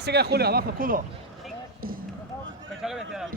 Sigue Julio, abajo, escudo. Pensaba que me decía.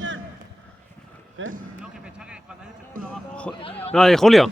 ¿Qué? No, que pensaba que cuando dices escudo abajo. No, de Julio.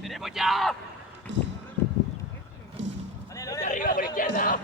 ¡Tenemos ya! ¡Vete arriba por izquierda!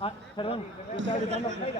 Ah, perdón, yo estaba gritando. Arriba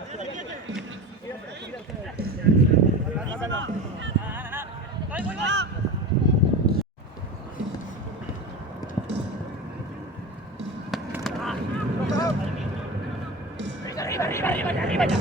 ya.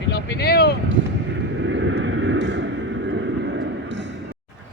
¡Y los pineos!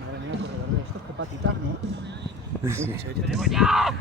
Madre mía, corredor, esto es que patitar, ¿no? ¡Tenemos ya!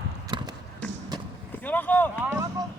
¡Y abajo! ¡Abajo!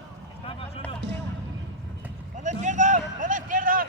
¡A la izquierda! ¡A la izquierda!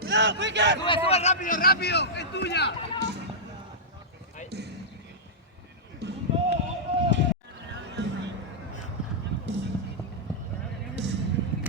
¡Cuidado, Wicker! ¡Sube rápido, rápido! ¡Es tuya!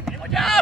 ¡Tenemos ya!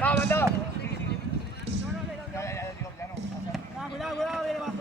¡Vamos, cuidado, viene abajo.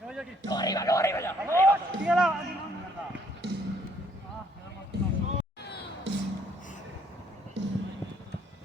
Me voy aquí. ¡Luego arriba ya! ¡Vamos! ¡Síguela!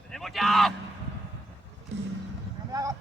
¡Tenemos ya!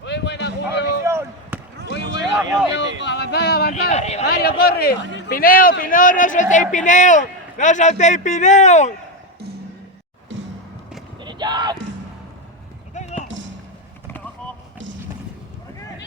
Muy buena, Julio. Muy buena, Julio. Avanzad. Mario, corre. Pineo, no soltéis Pineo. No soltéis Pineo. ¡Ya!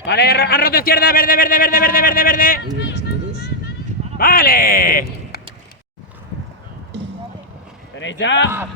Vale, han roto izquierda, verde. Vale. ¿Tenéis ya?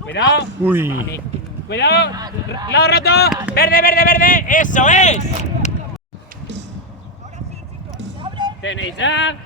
Cuidado. Uy. Cuidado. Lado roto. Verde. Eso es. Tenéis ya.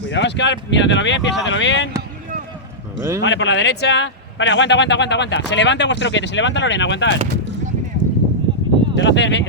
Cuidado, Oscar. Míratelo bien, piénsatelo bien. A ver. Vale, por la derecha. Vale, aguanta. Se levanta vuestro quete, se levanta Lorena, aguantad. Te lo haces bien.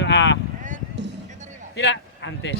Tira antes.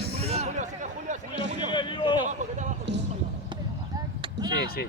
Sí.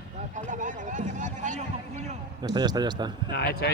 Ya está. No, hecho.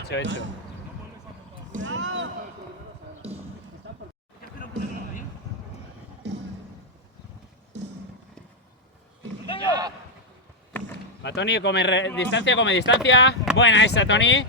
Va Tony, come distancia. Buena esa, Tony.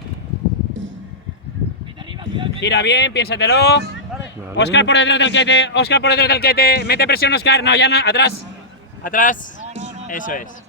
Tira bien, piénsatelo. Vale. Oscar por detrás del quete. Mete presión, Oscar. No, ya no. Atrás. Eso es.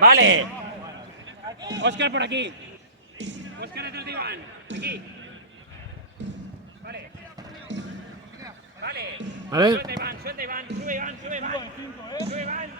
Vale. Oscar por aquí. Oscar detrás de Iván. Aquí. Vale. Suelta Iván. Sube Iván. Sube Iván.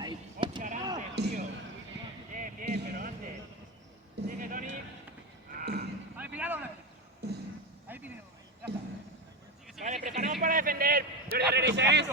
Ahí. Oscar antes, tío. Bien, pero antes. Sigue Tony. Ahí, Pinado. Ahí, Pinado. Ya está. Vale, preparamos para defender. Jordi Reneses.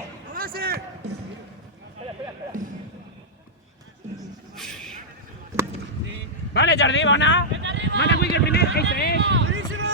Vale, Jordi, bona. Mata Wicker primero. Eso es.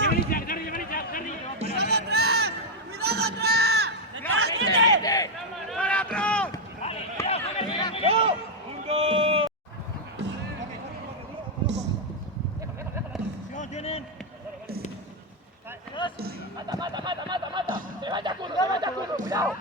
Jordi. ¡Cuidado atrás! ¡Para atrás! ¿Tienen? Mata. Levanta culo, cuidado.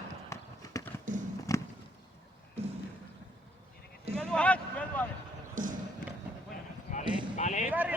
Vale. Base.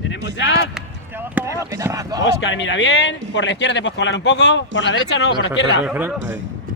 Tenemos ya. Oscar, mira bien. Por la izquierda te puedes colar un poco. Por la derecha no, por la izquierda. Ahí.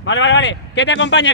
Vale. ¿Qué te acompaña?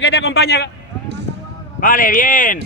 Vale, bien.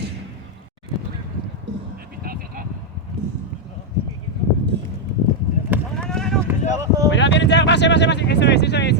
Cuidado, tienes ya. Base. Eso es.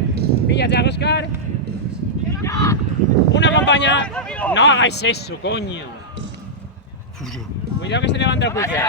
Pilla ya, Oscar. Una acompaña. No hagáis eso, coño. Cuidado que se levanta el cuche.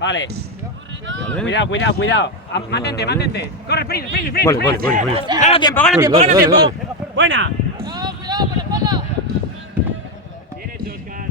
Vale. Cuidado. Mantente. Corre, sprint. Vale. Gana tiempo. Buena. ¡Cuidado, por la espalda! Bien hecho, Oscar.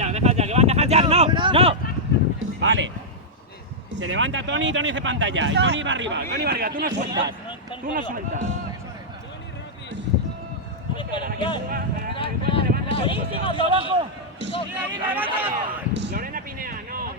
que van, dejad ya, no, no. Vale. Se levanta Tony, Tony hace pantalla. Y Tony va arriba, tú no sueltas. Tú no sueltas. Lorena Pinea, no.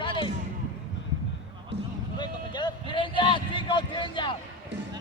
¡Tiren ya, chicos, tiren ya!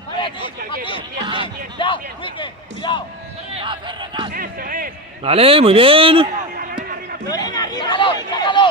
¡Vale, aquí! ¡Ya, Quique! ¡Cuidado! Eso es. Vale, muy bien. ¡Sácalo!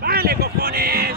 Vale, cojones.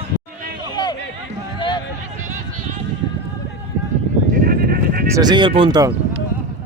Se sigue el punto.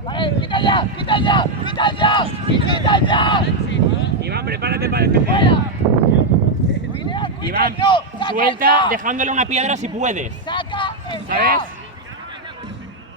¡Vale, quita ya! Iván, prepárate para defender. Iván, suelta dejándole una piedra si puedes. ¡Saca el ¿Sabes?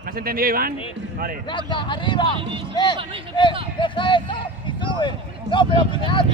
¿Me has entendido, Iván? Vale. ¡Planta, arriba! ¡Deja eso y sube! ¡No, pero pineal!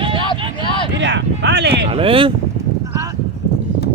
Mira, vale. Vale.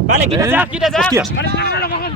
Vale, quítate. Hostias. Vale, no lo cojas.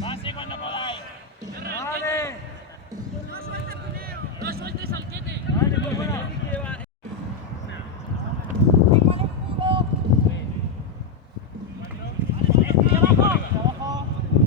Pase cuando podáis. ¡No sueltes al quete!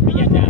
Pilla ya.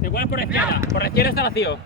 Te cuelas por la izquierda. Por la izquierda está vacío.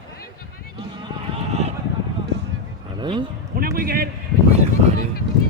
Vale. Una wicker. Vale.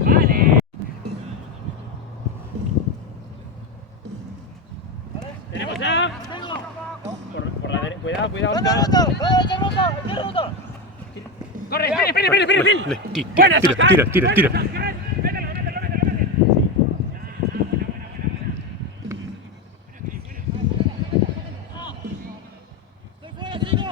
Vale. Tenemos ya. Por la derecha. Cuidado. Corre, espera. Buena, Tira.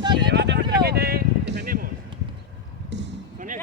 Se levanta nuestra quete, defendemos. Con el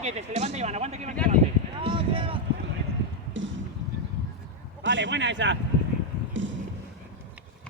quete, se levanta Iván, aguanta que Iván se levante. Vale, buena esa.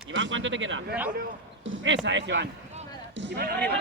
Iván, ¿cuánto te queda? Esa es, Iván. Iván arriba.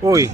Uy.